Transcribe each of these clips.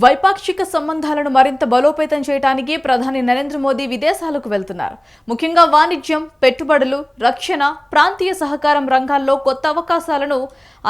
ద్వైపాక్షిక సంబంధాలను మరింత బలోపేతం చేయడానికి ప్రధాని నరేంద్ర మోదీ విదేశాలకు వెళ్తున్నారు. ముఖ్యంగా వాణిజ్యం, పెట్టుబడులు, రక్షణ, ప్రాంతీయ సహకారం రంగాల్లో కొత్త అవకాశాలను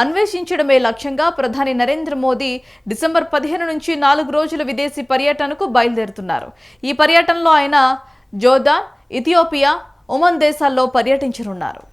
అన్వేషించడమే లక్ష్యంగా ప్రధాని నరేంద్ర మోదీ డిసెంబర్ 15 నుంచి 4 రోజుల విదేశీ పర్యటనకు బయలుదేరుతున్నారు. ఈ పర్యటనలో ఆయన జోర్డాన్, ఇథియోపియా, ఒమన్ దేశాల్లో పర్యటించనున్నారు.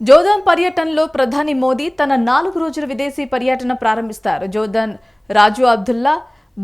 జోర్డాన్ పర్యటనలో ప్రధాని మోదీ తన 4 రోజుల విదేశీ పర్యటన ప్రారంభిస్తారు. జోర్డాన్ రాజు అబ్దుల్లా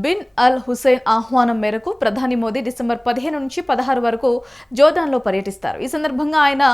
బిన్ అల్ హుసైన్ ఆహ్వానం మేరకు ప్రధాని మోదీ డిసెంబర్ 15 నుంచి 16 వరకు జోర్డాన్లో పర్యటిస్తారు. ఈ సందర్భంగా ఆయన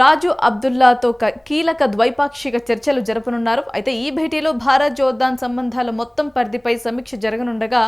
రాజు అబ్దుల్లాతో కీలక ద్వైపాక్షిక చర్చలు జరపనున్నారు. అయితే ఈ భేటీలో భారత్ జోర్డాన్ సంబంధాల మొత్తం పరిధిపై సమీక్ష జరగనుండగా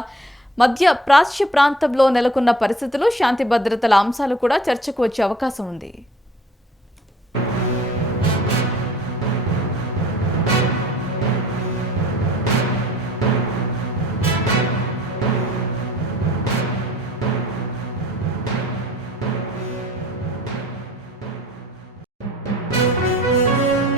మధ్య ప్రాచ్య ప్రాంతంలో నెలకొన్న పరిస్థితులు, శాంతి భద్రతల అంశాలు కూడా చర్చకు వచ్చే అవకాశం ఉంది.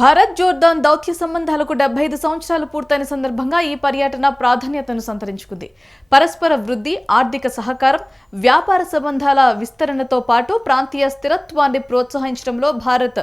భారత్ జోర్డాన్ దౌత్య సంబంధాలకు 75 సంవత్సరాలు పూర్తయిన సందర్భంగా ఈ పర్యటన ప్రాధాన్యతను సంతరించుకుంది. పరస్పర వృద్ధి, ఆర్థిక సహకారం, వ్యాపార సంబంధాల విస్తరణతో పాటు ప్రాంతీయ స్థిరత్వాన్ని ప్రోత్సహించడంలో భారత్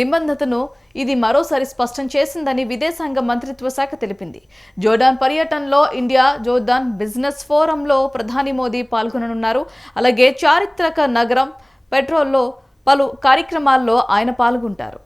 నిబద్ధతను ఇది మరోసారి స్పష్టం చేసిందని విదేశాంగ మంత్రిత్వ శాఖ తెలిపింది. జోర్డాన్ పర్యటనలో ఇండియా జోర్డాన్ బిజినెస్ ఫోరంలో ప్రధాని మోదీ పాల్గొననున్నారు. అలాగే చారిత్రక నగరం పెట్రోల్లో పలు కార్యక్రమాల్లో ఆయన పాల్గొంటారు.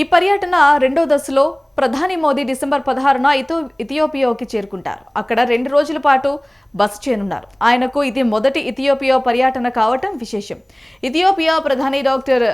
ఈ పర్యటన రెండో దశలో ప్రధాని మోదీ డిసెంబర్ 16న ఇథియోపియాకి చేరుకుంటారు. అక్కడ 2 రోజుల పాటు బస చేయనున్నారు. ఆయనకు ఇది మొదటి ఇథియోపియా పర్యటన కావటం విశేషం. ఇథియోపియా ప్రధాని డాక్టర్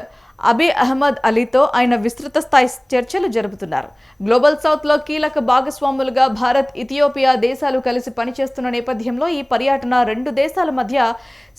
అబీ అహ్మద్ అలీతో ఆయన విస్తృత స్థాయి చర్చలు జరుపుతున్నారు. గ్లోబల్ సౌత్లో కీలక భాగస్వాములుగా భారత్, ఇథియోపియా దేశాలు కలిసి పనిచేస్తున్న నేపథ్యంలో ఈ పర్యటన 2 దేశాల మధ్య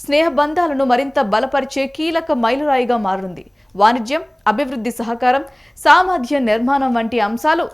స్నేహబంధాలను మరింత బలపరిచే కీలక మైలురాయిగా మారింది. వాణిజ్యం, అభివృద్ధి సహకారం, సామర్థ్య నిర్మాణం వంటి అంశాలు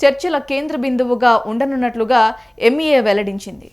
చర్చల కేంద్ర బిందువుగా ఉండనున్నట్లుగా ఎంఈఏ వెల్లడించింది.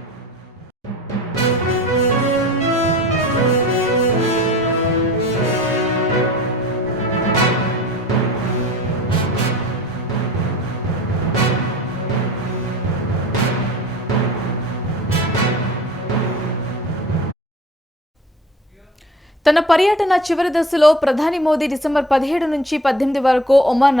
తన పర్యటన చివరి దశలో ప్రధాని మోదీ డిసెంబర్ 17 నుంచి 18 వరకు ఒమన్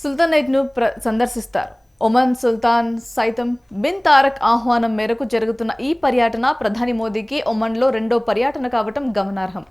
సుల్తానేట్ను సందర్శిస్తారు. ఒమన్ సుల్తాన్ సైతం బిన్ తారక్ ఆహ్వానం మేరకు జరుగుతున్న ఈ పర్యటన ప్రధాని మోదీకి ఒమన్లో రెండో పర్యటన కావటం గమనార్హం.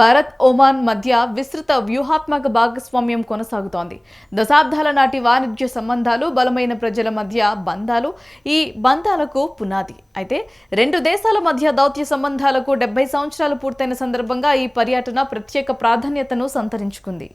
భారత్ ఒమాన్ మధ్య విస్తృత వ్యూహాత్మక భాగస్వామ్యం కొనసాగుతోంది. దశాబ్దాల నాటి వాణిజ్య సంబంధాలు, బలమైన ప్రజల మధ్య బంధాలు ఈ బంధాలకు పునాది. అయితే రెండు దేశాల మధ్య దౌత్య సంబంధాలకు 70 సంవత్సరాలు పూర్తయిన సందర్భంగా ఈ పర్యటన ప్రత్యేక ప్రాధాన్యతను సంతరించుకుంది.